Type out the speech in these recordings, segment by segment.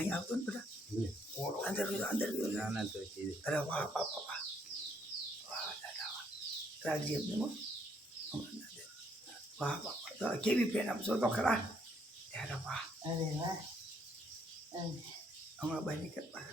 અહીં આવતો ને બધા અંદર ગયો ના તો અરે વાહ બાપા વાહ વાહ દાદા વાહ રાખજે એમને વાહ બાપા તો કેવી પેન આપશો તો ખરા ત્યારે વાહ અરે વાહ હમણાં બહાર નીકળવા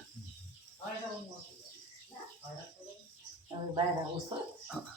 હવે બહાર આવું છો હા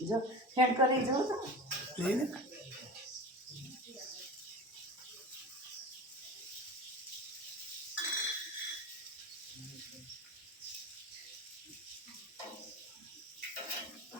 જો ફેન કરી જવું તો જોઈને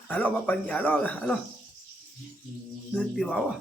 હાલો બાપાજી હાલો હવે હાલો દૂધ પીવા આવો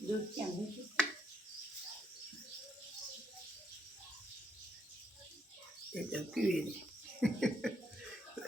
દૂધ કેમ મૂક્યું એ તો પીવી નહીં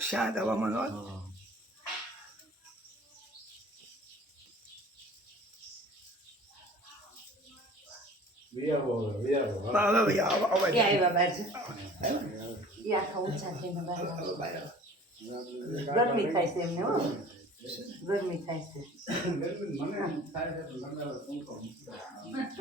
શાંત હવામાન હોય હવે ભાઈ આવો આવો ક્યાં આવ્યા બાજુ એ આખા ઊંચા થઈને બહાર આવ્યા. ગરમી થાય છે એમને હો ગરમી થાય છે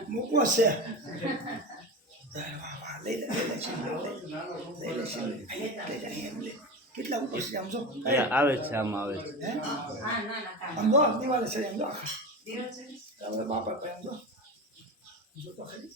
મૂકવો છે લઈ લે કેટલા ઉપર છે આમ જો આવે છે આમાં આવે છે આમ જો દિવાલે છે એમ જો હવે બાપા પર એમ જો જો તો ખરી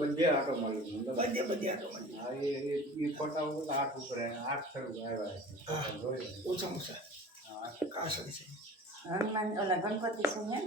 બધે આટો મારી બધે આટો મારી એ ફોટા ઉપર 8 ઉપર 8 શરૂ આવ્યા ઓછામાં ઓછા કાસરી છે હનુમાન ઓલા ગણપતિ છે ને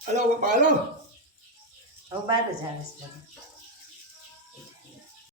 હલો બાપા હલો હવે બાર જ આવે છે બધું